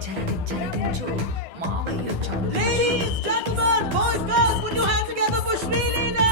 Ladies, gentlemen, boys, girls, put your hands together for Sri Leela!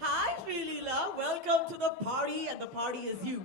Hi, Sri Leela. Welcome to the party, and the party is you.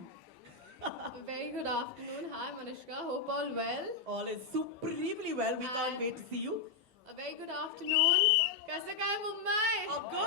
A very good afternoon. Hi, Manishka. Hope all well. All is supremely well. We can't Hi. wait to see you. A very good afternoon. कैसे का है Mumbai? Abgo?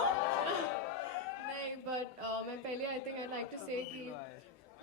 नहीं, but मैं पहले I think I'd like to say कि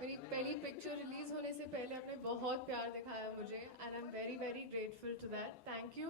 मेरी पहली picture release होने से पहले आपने बहुत प्यार दिखाया मुझे, and I'm very very grateful to that. Thank you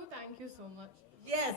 so much. Yes.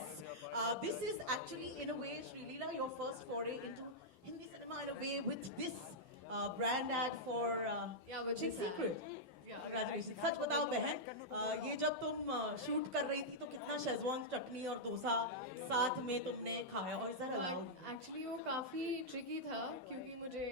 This is actually, in a way, Sri Leela, your first foray into Hindi cinema in a way with this brand ad for Yeah, but Chick this ad. Secret. Yeah. Congratulations. सच बताओ बहन, ये जब तुम shoot कर रही थी तो कितना शेजवान चटनी और डोसा साथ में तुमने खाया, और इज दैट अलाउड? Actually वो काफी tricky था क्योंकि मुझे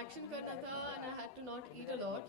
एक्शन करना था and I had to not eat a lot,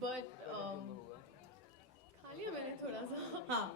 but खा लिया मैंने थोड़ा सा. हाँ.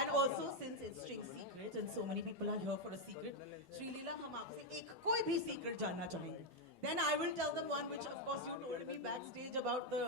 And also, since it's Chick Secret and so many people are here for a secret, Sri Leela, हम आपसे एक कोई भी secret जानना चाहेंगे. Then I will tell them one which, of course, you told me backstage about the.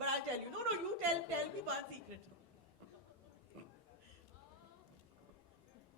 But I'll tell you. No, you tell me one secret.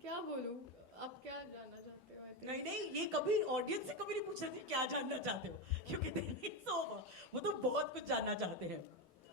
क्या बोलूं? आप क्या जानना चाहते हो? I think? नहीं, ये कभी ऑडियंस से कभी नहीं पूछ रहे थे क्या जानना चाहते हो, क्योंकि it's over. वो तो बहुत कुछ जानना चाहते हैं.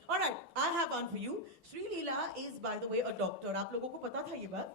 All right, I have one for you. Sri Leela is, by the way, a doctor. आप लोगों को पता था ये बात?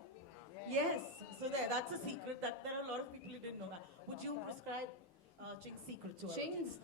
Yes. So that's a secret that there are a lot of people who didn't know that. Would you prescribe Chick Secret to us? Chings.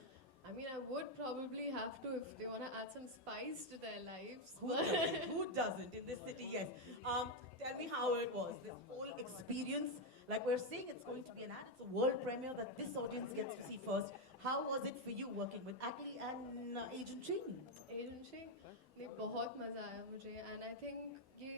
I mean, I would probably have to if they want to add some spice to their lives. Who doesn't? Who doesn't in this city? Yes. Tell me how it was. This whole experience, like we're saying, it's going to be an ad. It's a world premiere that this audience gets to see first. How was it for you working with Atlee and Agent Ching? Agent Ching, नहीं बहुत मजा आया मुझे, and I think ये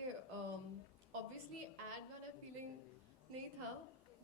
obviously ad वाला feeling नहीं था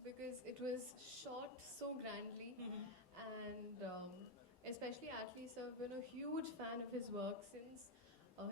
because it was shot so grandly, and especially Atlee sir, I've been a huge fan of his work since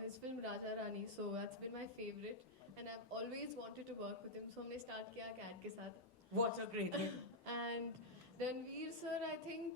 his film Raja Rani, so that's been my favorite, and I've always wanted to work with him. So हमने start किया CAD के साथ. What a great hit. And Ranveer sir, I think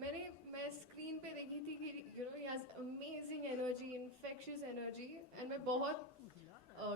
मैं screen पे देखी थी कि you know he has amazing energy, infectious energy, and मैं बहुत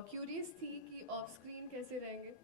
curious थी कि off screen कैसे रहेंगे.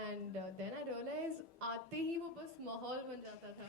And then I realized आते ही वो बस माहौल बन जाता था.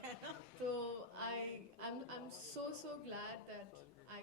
So I'm so glad that I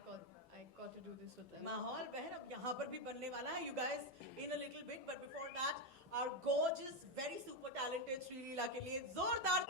got to do this with them. माहौल बहन अब यहाँ पर भी बनने वाला है. You guys in a little bit, but before that, our gorgeous, very super talented Sri Leela के लिए जोरदार.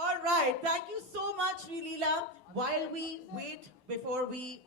All right, thank you so much, Sri Leela. While we wait before we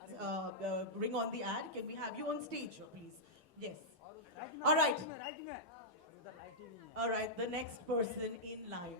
bring on the ad, can we have you on stage, please? Yes. All right. All right, the next person in line.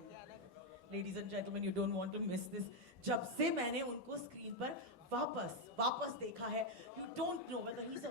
Ladies and gentlemen, you don't want to miss this. जब से मैंने उनको screen पर वापस देखा है, you don't know whether he's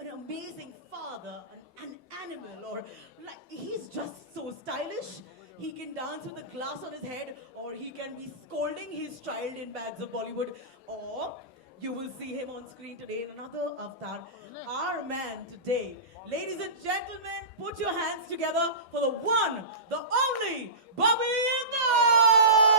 an amazing father, an animal, or like he's just so stylish. He can dance with a glass on his head, or he can be scolding his child in bags of Bollywood, or you will see him on screen today in another avatar. Our man today. Ladies and gentlemen, put your hands together for the one, the only, Bobby Indas!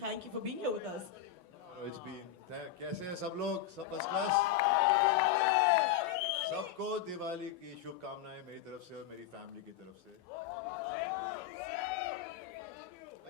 Thank you for being here with us. It's been. कैसे हैं सब लोग? सब first class? सबको दिवाली की शुभकामनाएं मेरी तरफ से और मेरी फैमिली की तरफ से.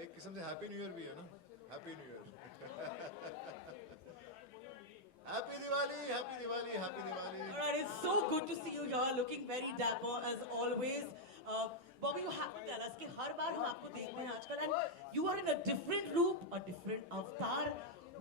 एक किस्म से हैप्पी न्यू ईयर भी है ना? Happy new year. Happy Diwali, happy Diwali, happy Diwali. All right, it's so good to see you here, looking very dapper as always. Bobby, you have to tell us कि हर बार हम आपको देखते हैं आजकल, and you are in a different roop, a different avatar.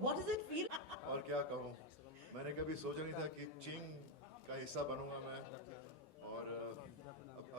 What does it feel? और क्या कहूँ? मैंने कभी सोचा नहीं था कि चिंग का हिस्सा बनूंगा मैं और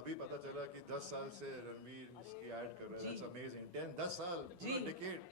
अभी पता चला कि 10 साल से रणवीर इसकी ऐड कर रहा है. That's amazing. 10 साल, पूरा decade.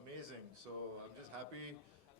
Amazing. So I'm just happy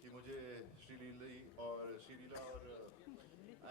कि मुझे श्रीलीला और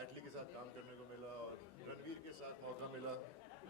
एटली के साथ काम करने को मिला और रणवीर के साथ मौका मिला.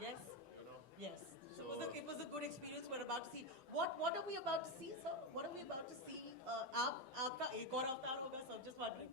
Yes. You know? Yes. So it was a good experience. We're about to see. What are we about to see, sir? What are we about to see? आपका एक और अवतार होगा, so I'm just wondering.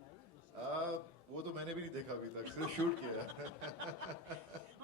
वो तो मैंने भी नहीं देखा अभी तक, सिर्फ शूट किया.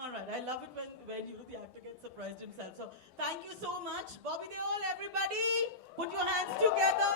All right. I love it when the actor gets surprised himself. So thank you so much, Bobby Deol. Everybody, put your hands together.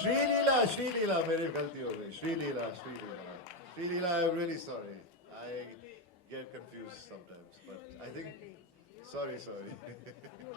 Sreeleela मेरी गलती हो गई. Sreeleela, I'm really sorry. I get confused sometimes, but I think sorry.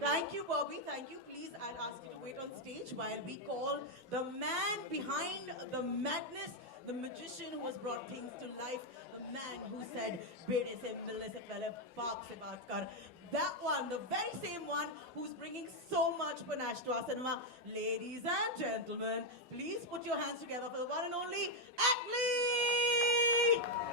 Thank you, Bobby. Thank you. Please, I'll ask you to wait on stage while we call the man behind the madness, the magician who has brought things to life, the man who said, "Bede se milne se pehle baap se baat kar." That one, the very same one who's bringing so much panache to our cinema. Ladies and gentlemen, please put your hands together for the one and only Atlee!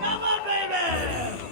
Come on, baby!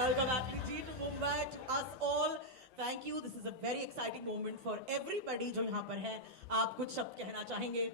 Welcome Atlee ji to Mumbai, to us all. Thank you. This is a very exciting moment for everybody जो यहाँ पर है. आप कुछ शब्द कहना चाहेंगे?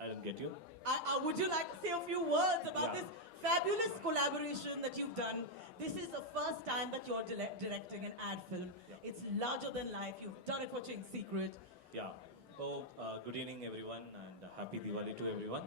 I didn't get you. Would you like to say a few words about this fabulous collaboration that you've done? This is the first time that you're directing an ad film. It's larger than life. You've done it for Ching's Secret. Yeah. Oh, good evening, everyone, and happy Diwali to everyone.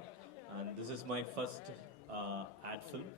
And this is my first ad film.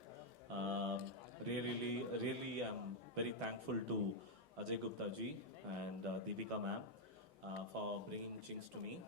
Really, I'm very thankful to Ajay Gupta ji and Deepika ma'am for bringing Chings to me.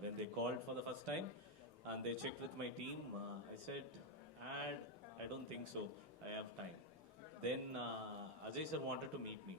When they called for the first time and they checked with my team, I said, I don't think so. I have time. Then Ajay sir wanted to meet me.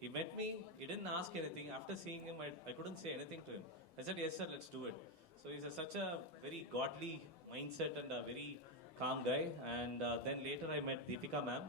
He met me, he didn't ask anything. After seeing him, I couldn't say anything to him. I said, yes sir, let's do it. So he's such a very godly mindset and a very calm guy. And then later I met Deepika ma'am.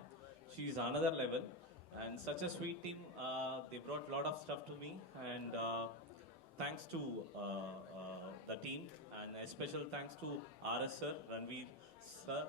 She's another level and such a sweet team. They brought a lot of stuff to me, and thanks to the team, and a special thanks to RS sir, Ranveer sir.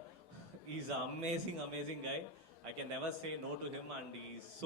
He's an amazing guy. I can never say no to him, and he's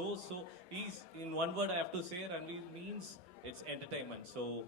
he's, in one word I have to say, Ranveer means it's entertainment. So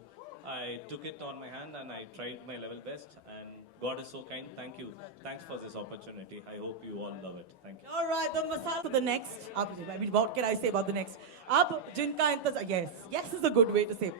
I took it on my hand and I tried my level best, and God is so kind. Thank you. Thanks for this opportunity. I hope you all love it. Thank you. All right, the masala for the next. I mean, what can I say about the next? Ab jinka intazar. Yes is a good way to say.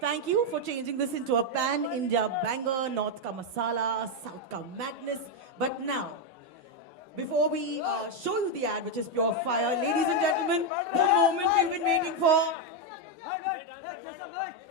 Thank you for changing this into a pan-India banger. North ka masala, South ka madness. But now, before we show you the ad, which is pure fire, ladies and gentlemen, the moment we've been waiting for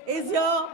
is here.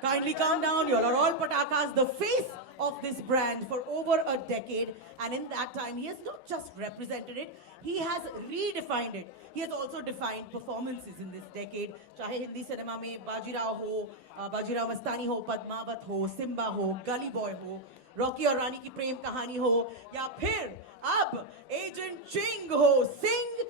Kindly calm down. You are all patakas. The face of this brand for over a decade, and in that time he has not just represented it, he has redefined it. He has also defined performances in this decade. Chahe Hindi cinema mein Bajirao ho, Bajirao Mastani ho, Padmavat ho, Simba ho, Gully Boy ho, Rocky aur Rani ki prem kahani ho, ya phir ab Agent Ching ho. Singh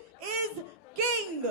is king,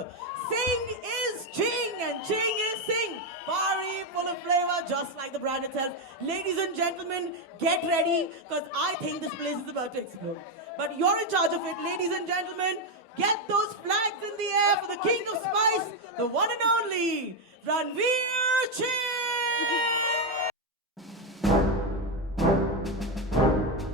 Singh is Ching, and Ching is Singh. Fiery, full of flavor, just like the brand itself. Ladies and gentlemen, get ready, because I think this place is about to explode. But you're in charge of it, ladies and gentlemen. Get those flags in the air for the king of spice, the one and only Ranveer Ching!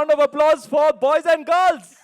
round of applause for boys and girls.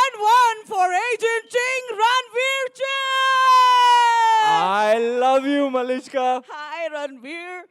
And one for Agent Ching, Ranveer Ching! I love you, Malishka. Hi, Ranveer.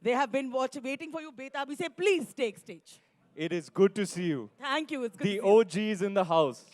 They have been waiting for you. Betabi say, please take stage. It is good to see you. Thank you. It's good The to see you. OG is in the house.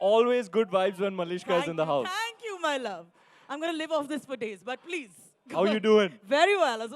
Always good vibes when Malishka is in the house. Thank you, my love. I'm going to live off this for days, but please. How you doing? Very well.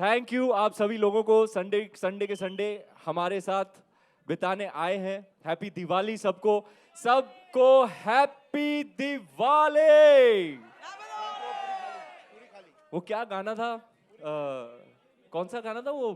Thank you आप सभी लोगों को Sunday के Sunday हमारे साथ बिताने आए हैं. हैप्पी दिवाली सबको हैप्पी दिवाली. वो क्या गाना था कौन सा गाना था वो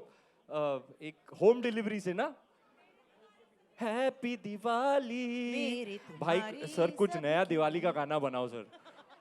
एक होम डिलीवरी से ना हैप्पी दिवाली. भाई सर कुछ नया दिवाली का गाना बनाओ सर.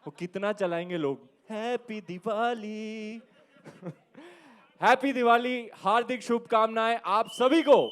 वो कितना चलाएंगे लोग. हैप्पी दिवाली. हैप्पी दिवाली. हार्दिक शुभकामनाएं आप सभी को.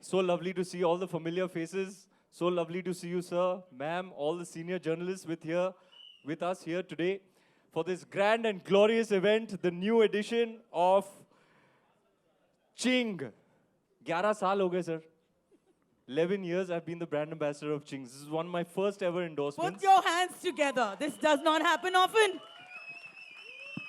So lovely to see all the familiar faces. So lovely to see you, sir, ma'am, all the senior journalists with us here today for this grand and glorious event, the new edition of Ching. 11 साल हो गए, sir. 11 years I've been the brand ambassador of Ching's. This is one of my first ever endorsements. Put your hands together. This does not happen often.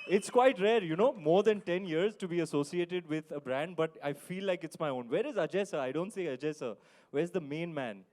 It's quite rare, you know, more than 10 years to be associated with a brand, but I feel like it's my own. Where is Ajay sir? I don't say Ajay sir. Where's the main man?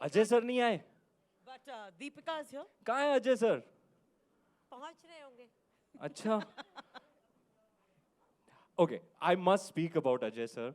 Ajay sir नहीं आए. But Deepika is here. कहाँ है Ajay sir? पहुंच रहे होंगे. अच्छा. Okay, I must speak about Ajay sir.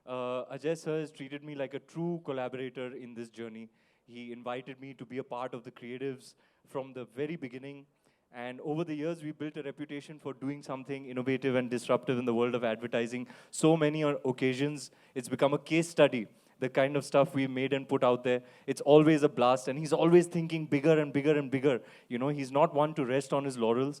Ajay sir has treated me like a true collaborator in this journey. He invited me to be a part of the creatives from the very beginning. And over the years, we built a reputation for doing something innovative and disruptive in the world of advertising. So many occasions, it's become a case study, the kind of stuff we made and put out there. It's always a blast, and he's always thinking bigger and bigger and bigger. You know, he's not one to rest on his laurels,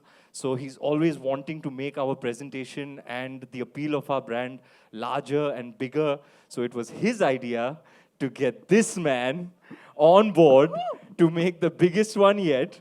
so he's always wanting to make our presentation and the appeal of our brand larger and bigger. So it was his idea to get this man on board to make the biggest one yet.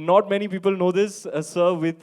Not many people know this, sir,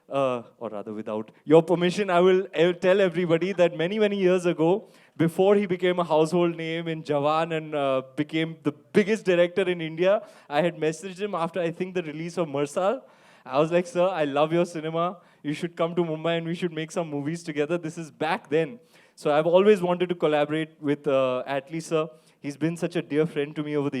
or rather without your permission, I will tell everybody that many, many years ago, before he became a household name in Jawan and became the biggest director in India, I had messaged him after, I think, the release of Marsal. I was like, sir, I love your cinema. You should come to Mumbai and we should make some movies together. This is back then. So I've always wanted to collaborate with Atlee, sir. He's been such a dear friend to me over the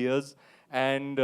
years. And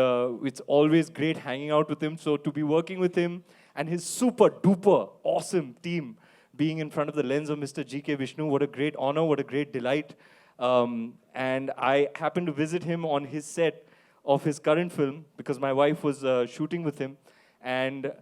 it's always great hanging out with him. So to be working with him and his super duper awesome team being in front of the lens of Mr. G.K. Vishnu, what a great honor, what a great delight. And I happened to visit him on his set of his current film because my wife was shooting with him. And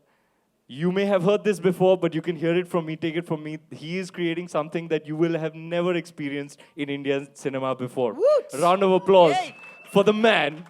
you may have heard this before, but you can hear it from me, take it from me. He is creating something that you will have never experienced in Indian cinema before. Woot! Round of applause Yay! for the man.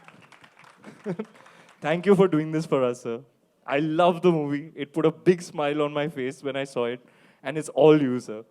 Thank you for doing this for us, sir. I love the movie. It put a big smile on my face when I saw it. And it's all you, sir.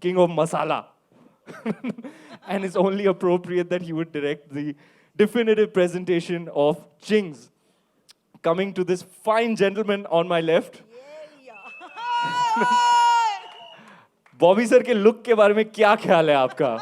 King of Masala. And it's only appropriate that he would direct the definitive presentation of Ching's. Coming to this fine gentleman on my left. Bobby sir के look के बारे में क्या ख्याल है आपका?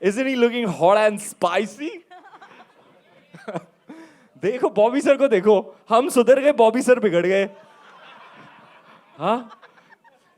Isn't he looking hot and spicy? देखो Bobby sir को देखो. हम सुधर गए, बॉबी सर बिगड़ गए. हाँ?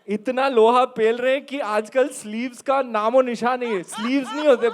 इतना लोहा पेल रहे हैं कि आजकल स्लीव्स का नामो निशान नहीं है. स्लीव्स नहीं होते.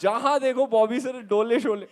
जहां देखो बॉबी सर डोले Sholay.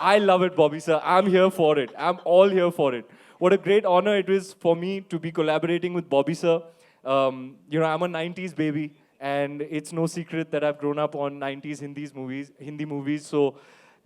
I love it, Bobby sir. I'm here for it. I'm all here for it. What a great honor it is for me to be collaborating with Bobby sir. You know, I'm a 90s baby. And it's no secret that I've grown up on 90s Hindi movies. So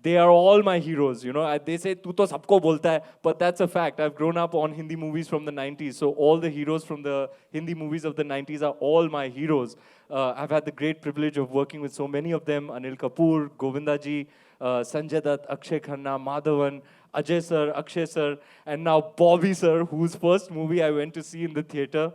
they are all my heroes. You know, they say, "Tu to sabko bolta hai," but that's a fact. I've grown up on Hindi movies from the 90s. So all the heroes from the Hindi movies of the 90s are all my heroes. I've had the great privilege of working with so many of them: Anil Kapoor, Govinda ji, Sanjay Dutt, Akshay Khanna, Madhavan, Ajay sir, Akshay sir, and now Bobby sir, whose first movie I went to see in the theater.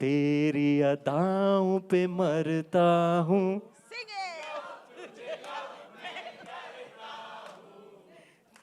तेरी अदाओं पे मरता हूँ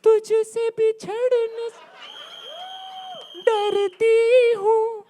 तुझ तुझसे बिछड़ने डरती हूँ,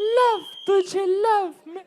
love तुझे लव में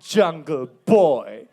Jungle Boy.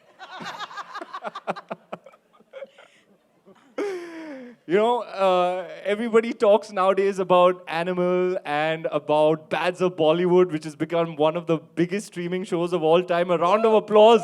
You know, everybody talks nowadays about Animal and about Bads of Bollywood, which has become one of the biggest streaming shows of all time. A round of applause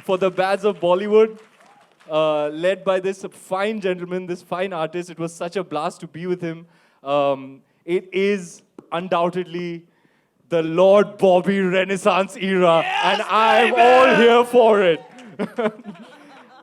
for the Bads of Bollywood, led by this fine gentleman, this fine artist. It was such a blast to be with him. It is undoubtedly the Lord Bobby Renaissance era, and I'm all here for it.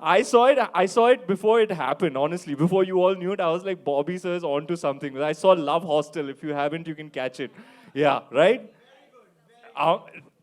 I saw it before it happened, honestly. Before you all knew it, I was like, Bobby sir is on to something. I saw Love Hostel. If you haven't, you can catch it. Yeah, right?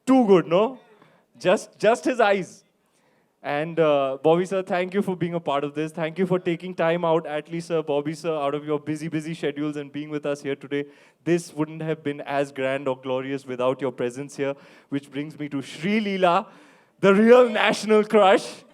Too good, no? Just his eyes. And Bobby sir, thank you for being a part of this. Thank you for taking time out, Atlee sir, Bobby sir, out of your busy schedules and being with us here today. This wouldn't have been as grand or glorious without your presence here, which brings me to Sri Leela, the real national crush.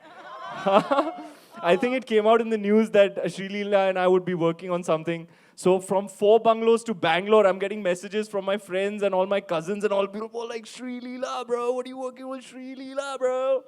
I think it came out in the news that Sri Leela and I would be working on something. So from 4 bungalows to Bangalore, I'm getting messages from my friends and all my cousins and all people like, Sri Leela, bro, what are you working with Sri Leela, bro?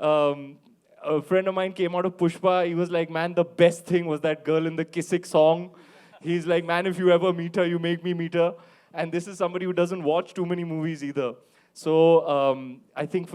A friend of mine came out of Pushpa. He was like, man, the best thing was that girl in the Kisik song. He's like, man, if you ever meet her, you make me meet her. And this is somebody who doesn't watch too many movies either. So I think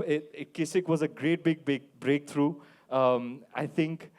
Kisik was a great big breakthrough. I think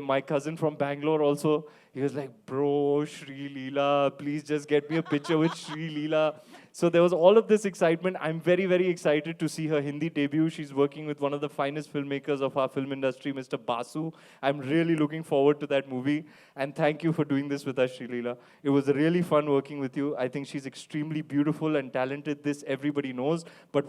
my cousin from Bangalore also, he was like, bro, Sri Leela, please just get me a picture with Sri Leela. So there was all of this excitement. I'm very excited to see her Hindi debut. She's working with one of the finest filmmakers of our film industry, Mr. Basu. I'm really looking forward to that movie. And thank you for doing this with us, Sri Leela. It was really fun working with you. I think she's extremely beautiful and talented. This everybody knows. But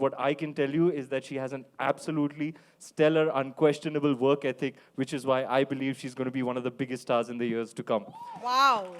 what I can tell you is that she has an absolutely stellar, unquestionable work ethic, which is why I believe she's going to be one of the biggest stars in the years to come. Wow.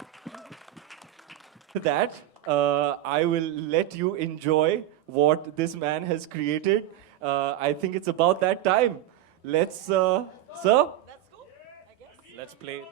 That I will let you enjoy what this man has created. I think it's about that time. Let's, sir? Let's go, I guess. Let's play it.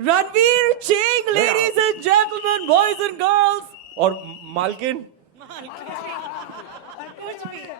Ranveer Singh, ladies and gentlemen, boys and girls. और मालकिन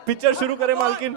picture शुरू करें मालकिन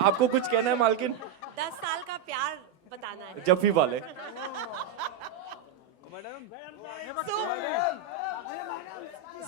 आपको कुछ कहना है मालकिन 10 साल का प्यार बताना है जफी वाले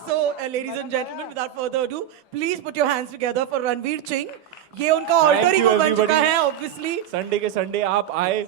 So, ladies and gentlemen, without further ado, please put your hands together for Ranveer Singh. ये उनका alter Thank you, ego बन चुका everybody. है, obviously. संडे के संडे आप आए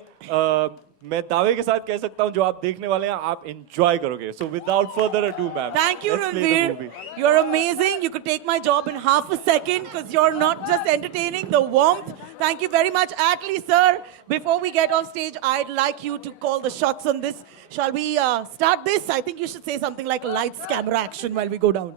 मैं दावे के साथ कह सकता हूं जो आप देखने वाले हैं आप एंजॉय करोगे so without further ado ma'am Thank you, Ranveer. You're amazing. You could take my job in half a second because you're not just entertaining, the warmth. Thank you very much. Atlee, sir, before we get off stage, I'd like you to call the shots on this. Shall we start this? I think you should say something like lights, camera, action while we go down.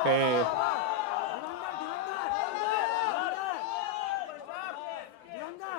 Okay.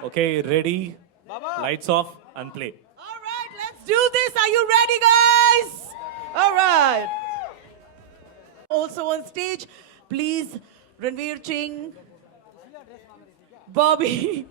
Okay, ready, lights off, and play. All right, let's do this. Are you ready, guys? All right. Also on stage, please, Ranveer Singh, Bobby,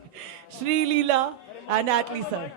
Sri Leela, and Atlee, sir.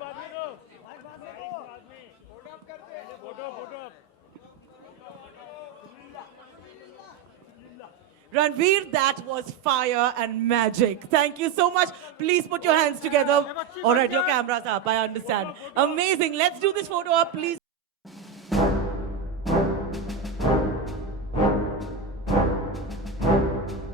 Ranveer, that was fire and magic. Thank you so much. Please put your hands together. All right, your camera's up, I understand. Amazing. Let's do this photo up, please.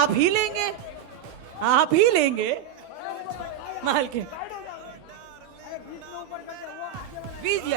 आप ही लेंगे, आप ही लेंगे मालकिन। बीज ये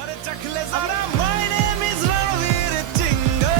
अरे चखले सारा my name is Ranveer Chinga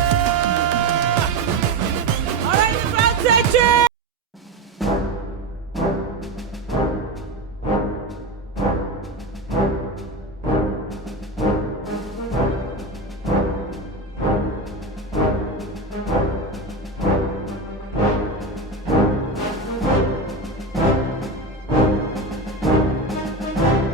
All right, the crowd said cheer.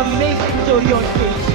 amazing story on stage.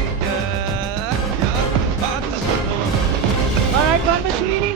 All right, one more really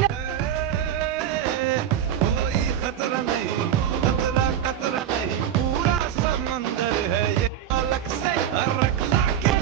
कोई खतरा नहीं खतरा खतरा नहीं पूरा समंदर है ये अलग से रख ला के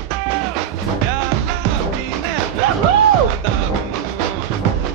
या ला पीने बता हूँ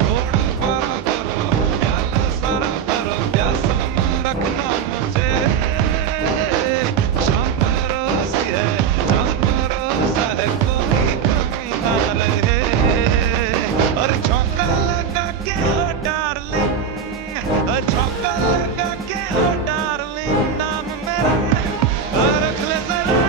थोड़ा परा करो या ला सारा करो या सम रखना मुझे शाम परोसी है चांद परोसा है कोई कमी ना रहे और झोंका लगा के डार्लिंग झोंका लगा के डार्लिंग नाम मेरा रख ले जरा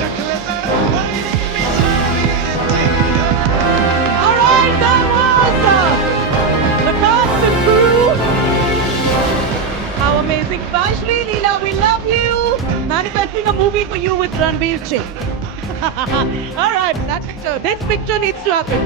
चख ले जरा my name is Ranveer Chinga All right, that was the cast and crew. How amazing. Vashli, Leela, we love you. Manifesting a movie for you with Ranveer Singh. All right, that picture. This picture needs to happen.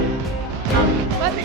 But-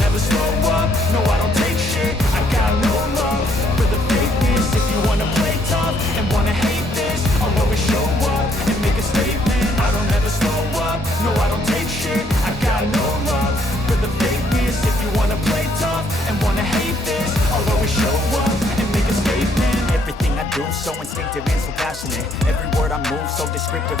never slow up, no I don't take shit. I got no love for the fakeness. If you wanna play tough and wanna hate this, I'll always show up and make a statement. I don't ever slow up, no I don't take shit. I got no love for the fakeness. If you wanna play tough and wanna hate this, I'll always show up and make a statement. Everything I do so instinctive and so passionate. Every word I move so descriptive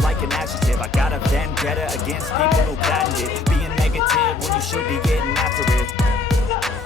like an adjective. I got a vendetta against people who patent it. Being negative when you should be getting after it.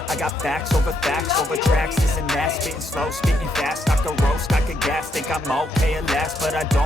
I got facts over tracks, this and that. Spitting slow, spitting fast. I could roast, I could gas. Think I'm okay at last, but I don't